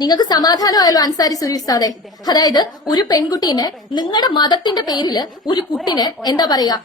നിങ്ങൾക്ക് സമാധാനമായല്ലോ അൻസാരി സുരേഷ് സാദെ. അതായത് ഒരു പെൺകുട്ടീനെ നിങ്ങളുടെ മതത്തിന്റെ പേരിൽ ഒരു കുട്ടിനെ എന്താ പറയാ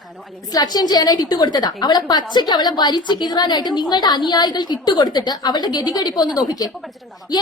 സ്ലക്ഷൻ ചെയ്യാനായിട്ട് ഇട്ടുകൊടുത്തതാ. അവളെ പച്ചയ്ക്ക് അവളെ വലിച്ചു കീറാനായിട്ട് നിങ്ങളുടെ അനുയായികൾക്ക് ഇട്ടുകൊടുത്തിട്ട് അവളുടെ ഗതികടിപ്പ് ഒന്ന് നോക്കിക്കേ.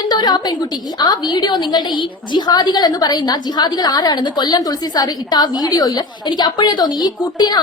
എന്തോരോ ആ പെൺകുട്ടി ആ വീഡിയോ നിങ്ങളുടെ ഈ ജിഹാദികൾ എന്ന് പറയുന്ന ജിഹാദികൾ ആരാണെന്ന് കൊല്ലം തുളസി സാറ് ഇട്ട ആ വീഡിയോയിൽ എനിക്ക് അപ്പോഴേ തോന്നി ഈ കുട്ടീനെ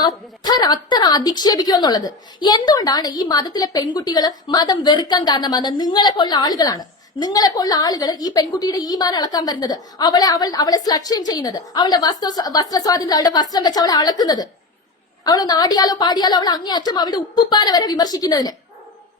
അത്ര അധിക്ഷേപിക്കുമെന്നുള്ളത്. എന്തുകൊണ്ടാണ് ഈ മതത്തിലെ പെൺകുട്ടികൾ മതം വെറുക്കാൻ കാരണമാണ് നിങ്ങളെപ്പോലുള്ള ആളുകളാണ്. നിങ്ങളെപ്പോലുള്ള ആളുകൾ ഈ പെൺകുട്ടിയുടെ ഈമാൻ അളക്കാൻ വരുന്നത്, അവളെ സ്ലക്ഷൻ ചെയ്യുന്നത്, അവളുടെ വസ്ത്ര സ്വാതന്ത്ര്യം, അവളുടെ വസ്ത്രം വെച്ച് അവളെ അളക്കുന്നത്, അവളെ നാടിയാലോ പാടിയാലോ അവളെ അങ്ങേയറ്റം അവളുടെ ഉപ്പുപ്പാന വരെ വിമർശിക്കുന്നതിന്.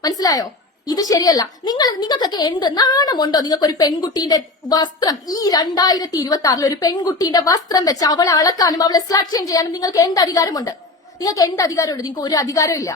മനസ്സിലായോ? ഇത് ശരിയല്ല. നിങ്ങൾക്കൊക്കെ എന്ത് നാണമുണ്ടോ? നിങ്ങൾക്കൊരു പെൺകുട്ടീന്റെ വസ്ത്രം ഈ 2026 ഒരു പെൺകുട്ടീന്റെ വസ്ത്രം വെച്ച് അവളെ അളക്കാനും അവളെ സ്ലക്ഷൻ ചെയ്യാനും നിങ്ങൾക്ക് എന്ത് അധികാരമുണ്ട്? നിങ്ങൾക്ക് എന്ത് അധികാരമുണ്ട്? നിങ്ങൾക്ക് ഒരു അധികാരവും ഇല്ല.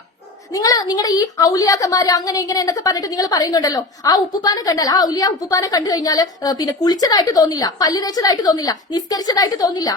നിങ്ങളുടെ ഈ ഔലിയാക്കന്മാര് അങ്ങനെ ഇങ്ങനെ എന്നൊക്കെ പറഞ്ഞിട്ട് നിങ്ങൾ പറയുന്നുണ്ടല്ലോ. ആ ഉപ്പുപ്പാനെ കണ്ടാൽ, ആ ഔലിയ ഉപ്പുപ്പാനെ കണ്ടു കഴിഞ്ഞാൽ പിന്നെ കുളിച്ചതായിട്ട് തോന്നില്ല, പല്ല് തേച്ചതായിട്ട് തോന്നില്ല, നിസ്കരിച്ചതായിട്ട് തോന്നില്ല.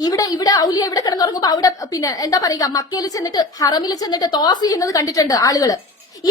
ഇവിടെ ഔലിയ ഇവിടെ കിടന്നുറങ്ങുമ്പോ അവിടെ പിന്നെ എന്താ പറയുക, മക്കയിൽ ചെന്നിട്ട് ഹറമിൽ ചെന്നിട്ട് തോഫ് ചെയ്യുന്നത് കണ്ടിട്ടുണ്ട് ആളുകള്.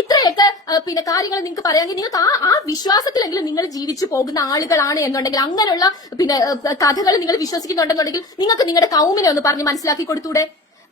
ഇത്രയൊക്കെ പിന്നെ കാര്യങ്ങൾ നിങ്ങൾക്ക് പറയാമെങ്കിൽ നിങ്ങൾക്ക് ആ വിശ്വാസത്തിലെങ്കിലും നിങ്ങൾ ജീവിച്ചു പോകുന്ന ആളുകളാണ് എന്നുണ്ടെങ്കിൽ, അങ്ങനെയുള്ള പിന്നെ കഥകൾ നിങ്ങൾ വിശ്വസിക്കുന്നുണ്ടെന്നുണ്ടെങ്കിൽ നിങ്ങൾക്ക് നിങ്ങളുടെ കൗമിനെ ഒന്ന് പറഞ്ഞ് മനസ്സിലാക്കി കൊടുത്തൂടെ?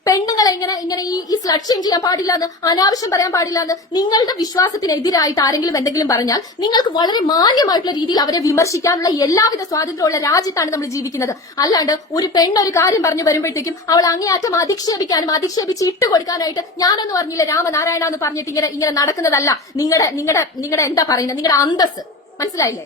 പെണ്ണുങ്ങളെ ഇങ്ങനെ ഈ സ്ലക്ഷൻ ചെയ്യാൻ പാടില്ല എന്ന്, അനാവശ്യം പറയാൻ പാടില്ല എന്ന് നിങ്ങളുടെ വിശ്വാസത്തിനെതിരായിട്ട് ആരെങ്കിലും എന്തെങ്കിലും പറഞ്ഞാൽ നിങ്ങൾക്ക് വളരെ മാന്യമായിട്ടുള്ള രീതിയിൽ അവരെ വിമർശിക്കാനുള്ള എല്ലാവിധ സ്വാതന്ത്ര്യമുള്ള രാജ്യത്താണ് നമ്മൾ ജീവിക്കുന്നത്. അല്ലാണ്ട് ഒരു പെണ്ണൊരു കാര്യം പറഞ്ഞു വരുമ്പോഴത്തേക്കും അവൾ അങ്ങേയറ്റം അധിക്ഷേപിക്കാനും അധിക്ഷേപിച്ച് ഇട്ടുകൊടുക്കാനായിട്ട് ഞാനൊന്നും പറഞ്ഞില്ല രാമനാരായണ എന്ന് പറഞ്ഞിട്ട് ഇങ്ങനെ നടക്കുന്നതല്ല നിങ്ങളുടെ എന്താ പറയുന്നത്, നിങ്ങളുടെ അന്തസ്. മനസ്സിലായില്ലേ?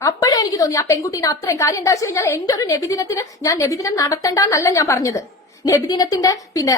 അപ്പോഴേ എനിക്ക് തോന്നി ആ പെൺകുട്ടീനെ അത്രയും കാര്യം. എന്താ വെച്ച് കഴിഞ്ഞാൽ എന്റെ ഒരു നബിദിനത്തിന് ഞാൻ നബിദിനം നടത്തണ്ടെന്നല്ല ഞാൻ പറഞ്ഞത്. നബിദിനത്തിന്റെ പിന്നെ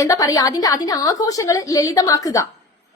എന്താ പറയാ അതിന്റെ ആഘോഷങ്ങൾ ലളിതമാക്കുക.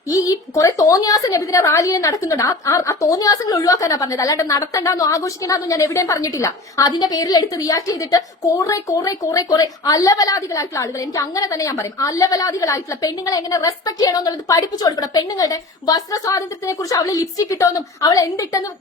ഈ കുറെ തോന്നിയാസ നബിദിന റാലിയെ നടക്കുന്നുണ്ട്. ആ തോന്നിയാസങ്ങൾ ഒഴിവാക്കാനാ പറഞ്ഞത്. അല്ലാണ്ട് നടത്തണ്ടെന്നോ ആഘോഷിക്കണ്ടെന്നോ ഞാൻ എവിടെയും പറഞ്ഞിട്ടില്ല. അതിന്റെ പേരിൽ എടുത്ത് റിയാക്ട് ചെയ്തിട്ട് കുറെ അല്ലവലാദികളായിട്ടുള്ള ആളുകൾ, എനിക്ക് അങ്ങനെ തന്നെ ഞാൻ പറയും, അല്ലവലാദികളായിട്ടുള്ള പെണ്ണുങ്ങളെ എങ്ങനെ റെസ്പെക്ട് ചെയ്യണോ എന്നുള്ളത് പഠിപ്പിച്ചു കൊടുക്കണം. പെണ്ണുങ്ങളുടെ വസ്ത്ര സ്വാതന്ത്ര്യത്തിനെ കുറിച്ച് അവളെ ലിപ്സ്റ്റിക് ഇട്ടോന്നും അവൾ എന്തിട്ടെന്നും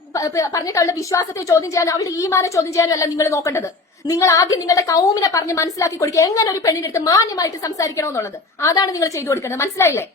പറഞ്ഞിട്ട് അവളുടെ വിശ്വാസത്തെ ചോദ്യം ചെയ്യാനും അവളുടെ ഈമാനെ ചോദ്യം ചെയ്യാനും അല്ല നിങ്ങൾ നോക്കേണ്ടത്. നിങ്ങൾ ആദ്യം നിങ്ങളുടെ കൗമിനെ പറഞ്ഞ് മനസ്സിലാക്കി കൊടുക്കുക എങ്ങനെ ഒരു പെണ്ണിന്റെ അടുത്ത് മാന്യമായിട്ട് സംസാരിക്കണമെന്നുള്ളത്. അതാണ് നിങ്ങൾ ചെയ്തു കൊടുക്കേണ്ടത്. മനസ്സിലായില്ലേ?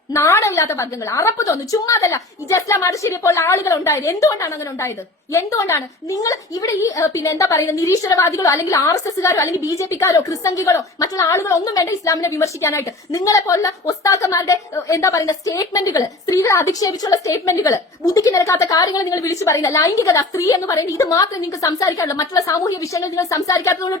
നാണമില്ലാത്ത വർഗ്ഗങ്ങൾ, അറപ്പ് തോന്നുന്നു. ചുമ്മാതല്ല ഈ ജസ്ല മടശ്ശേരി പോലുള്ള ആളുകൾ ഉണ്ടായത്. എന്തുകൊണ്ടാണ് അങ്ങനെ ഉണ്ടായത്? എന്തുകൊണ്ടാണ് നിങ്ങൾ ഇവിടെ ഈ പിന്നെ എന്താ പറയുക നിരീശ്വരവാദികളോ അല്ലെങ്കിൽ RSSകാരോ അല്ലെങ്കിൽ BJPക്കാരോ ക്രിസ്തംഗികളോ മറ്റുള്ള ആളുകളോ ഒന്നും വേണ്ട ഇസ്ലാമിനെ വിമർശിക്കാനായിട്ട്. നിങ്ങളെ പോലുള്ള ഒസ്താക്കന്മാരുടെ എന്താ പറയുന്ന സ്റ്റേറ്റ്മെന്റുകൾ, സ്ത്രീകളെ അധിക്ഷേപിച്ചുള്ള സ്റ്റേറ്റ്മെന്റുകൾ, ബുദ്ധിക്ക് നിരക്കാത്ത കാര്യങ്ങൾ നിങ്ങൾ വിളിച്ചു പറയുന്ന ലൈംഗികത, സ്ത്രീ എന്ന് പറയുന്നത് ഇത് മാത്രമേ നിങ്ങൾക്ക് സംസാരിക്കാനുള്ളൂ. മറ്റുള്ള സാമൂഹ്യ വിഷയങ്ങൾ നിങ്ങൾ സംസാരിക്കാത്തതുകൊണ്ട്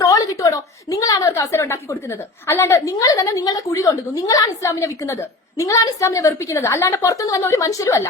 ട്രോള് കിട്ടുവാണോ? നിങ്ങളാണ് അവർക്ക് അവസരം ഉണ്ടാക്കി കൊടുക്കുന്നത്. അല്ലാണ്ട് നിങ്ങൾ തന്നെ നിങ്ങളുടെ കുഴി കൊണ്ടുന്നു. നിങ്ങളാണ് ഇസ്ലാമിനെ വിൽക്കുന്നത്, നിങ്ങളാണ് ഇസ്ലാമിനെ വെറുപ്പിക്കുന്നത്. അല്ലാണ്ട് പുറത്തുനിന്ന് വന്ന ഒരു മനുഷ്യരും അല്ല.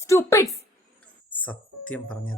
സ്റ്റുപ്പിഡ്സ്. സത്യം പറഞ്ഞ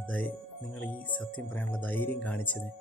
നിങ്ങൾ ഈ സത്യം പറയാനുള്ള ധൈര്യം കാണിച്ചതിന്,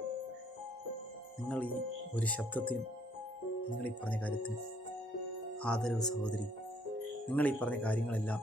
നിങ്ങൾ ഈ ഒരു ശബ്ദത്തിന്, നിങ്ങൾ ഈ പറഞ്ഞ കാര്യത്തിന് ആദരവ് സഹോദരി. നിങ്ങൾ ഈ പറഞ്ഞ കാര്യങ്ങളെല്ലാം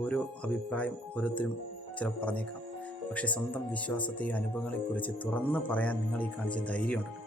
ഓരോ അഭിപ്രായം ഓരോരുത്തരും ചിലപ്പോൾ പറഞ്ഞേക്കാം. പക്ഷേ സ്വന്തം വിശ്വാസത്തെയും അനുഭവങ്ങളെക്കുറിച്ച് തുറന്ന് പറയാൻ നിങ്ങൾ ഈ കാണിച്ച ധൈര്യമുണ്ടല്ലോ,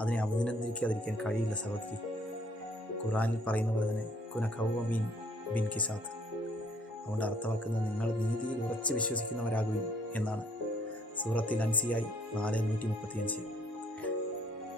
അതിനെ അഭിനന്ദിക്കാതിരിക്കാൻ കഴിയില്ല സഹോദരി. ഖുറാനിൽ പറയുന്ന പോലെ തന്നെ കുന കൗമീൻ ബിൻ കിസാത്ത്. അതുകൊണ്ട് അർത്ഥമാക്കുന്നത് നിങ്ങൾ നീതിയിൽ ഉറച്ച് വിശ്വസിക്കുന്നവരാകുവിൻ എന്നാണ്. സൂറത്തിൽ അൻസിയായി 4:135.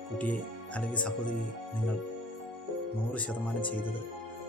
കുട്ടിയെ അല്ലെങ്കിൽ സഹോദരിയെ നിങ്ങൾ 100% ചെയ്തത്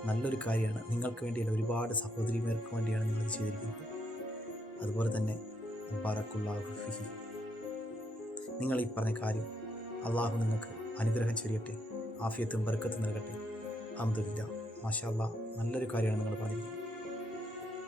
നല്ലൊരു കാര്യമാണ്. നിങ്ങൾക്ക് വേണ്ടിയല്ല, ഒരുപാട് സഹോദരിമാർക്ക് വേണ്ടിയാണ് നിങ്ങൾ ചെയ്തിരിക്കുന്നത്. അതുപോലെ തന്നെ ബാറക്കുല്ലാഹു ഫിഹി. നിങ്ങൾ ഈ പറഞ്ഞ കാര്യം അള്ളാഹു നിങ്ങൾക്ക് അനുഗ്രഹം ചൊരിയട്ടെ, ആഫിയത്തും ബർക്കത്തും നൽകട്ടെ. അൽഹംദുലില്ലാഹ്, മാഷാ അല്ലാഹ്, നല്ലൊരു കാര്യമാണ് നിങ്ങൾ പറഞ്ഞിരിക്കുന്നത്.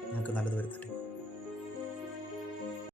നിങ്ങൾക്ക് നല്ലത് വരുത്തട്ടെ.